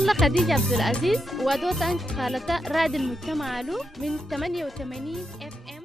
والله خديجة عبد العزيز ودوتا خالتا راد المجتمع له من 88 FM.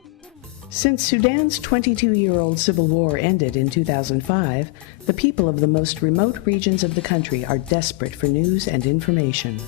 Since Sudan's 22-year-old civil war ended in 2005, the people of the most remote regions of the country are desperate for news and information.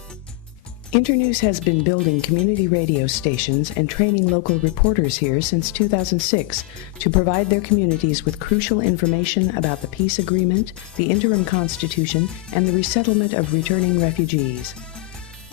Internews has been building community radio stations and training local reporters here since 2006 to provide their communities with crucial information about the peace agreement, the interim constitution, and the resettlement of returning refugees.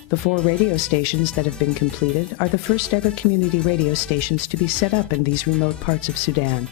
The 4 radio stations that have been completed are the first ever community radio stations to be set up in these remote parts of Sudan,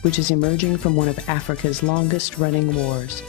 which is emerging from one of Africa's longest running wars.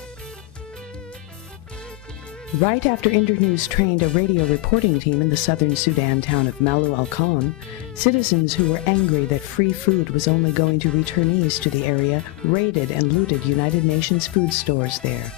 Right after Internews trained a radio reporting team in the southern Sudan town of Malu al-Khan, citizens who were angry that free food was only going to returnees to the area raided and looted United Nations food stores there.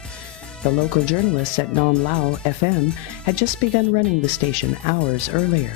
The local journalists at Non Lao FM had just begun running the station hours earlier.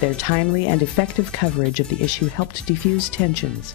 Their timely and effective coverage of the issue helped defuse tensions.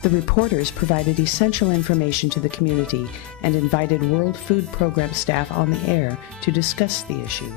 The reporters provided essential information to the community and invited World Food Program staff on the air to discuss the issue.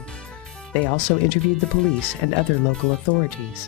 They also interviewed the police and other local authorities.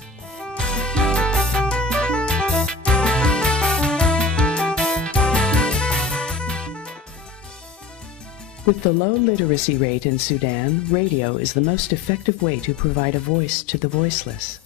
With the low literacy rate in Sudan, radio is the most effective way to provide a voice to the voiceless.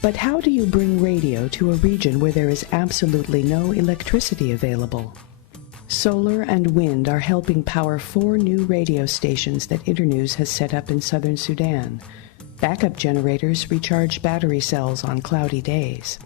But how do you bring radio to a region where there is absolutely no electricity available? Solar and wind are helping power 4 new radio stations that Internews has set up in southern Sudan. Backup generators recharge battery cells on cloudy days.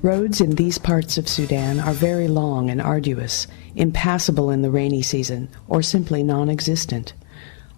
Roads in these parts of Sudan are very long and arduous, impassable in the rainy season, or simply non-existent.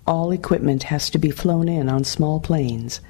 All equipment has to be flown in on small planes.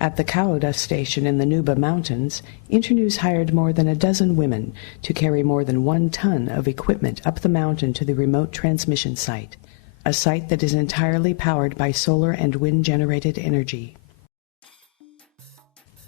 At the Kauda station in the Nuba Mountains, Internews hired more than a dozen women to carry more than 1 ton of equipment up the mountain to the remote transmission site, a site that is entirely powered by solar and wind-generated energy.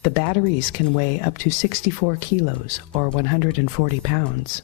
The batteries can weigh up to 64 kilos, or 140 pounds.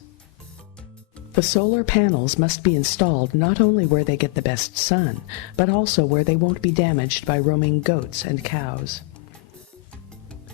The solar panels must be installed not only where they get the best sun, but also where they won't be damaged by roaming goats and cows.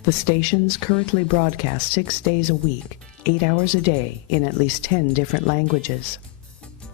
The stations currently broadcast 6 days a week, 8 hours a day, in at least 10 different languages.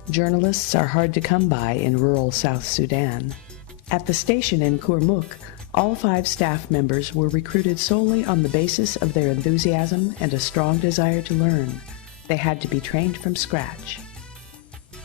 Journalists are hard to come by in rural South Sudan. At the station in Kurmuk, all 5 staff members were recruited solely on the basis of their enthusiasm and a strong desire to learn. They had to be trained from scratch.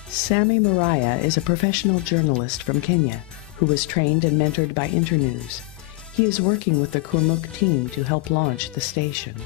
Sami Mariah is a professional journalist from Kenya who was trained and mentored by Internews. He is working with the Kurmuk team to help launch the station.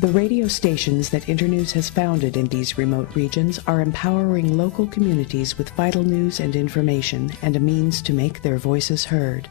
The radio stations that Internews has founded in these remote regions are empowering local communities with vital news and information and a means to make their voices heard.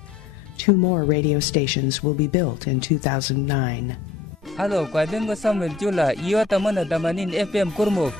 2 more radio stations will be built in 2009. Hello, Kwadeng Samuel Jula, Iota Mana Damanin FM Kurmuk.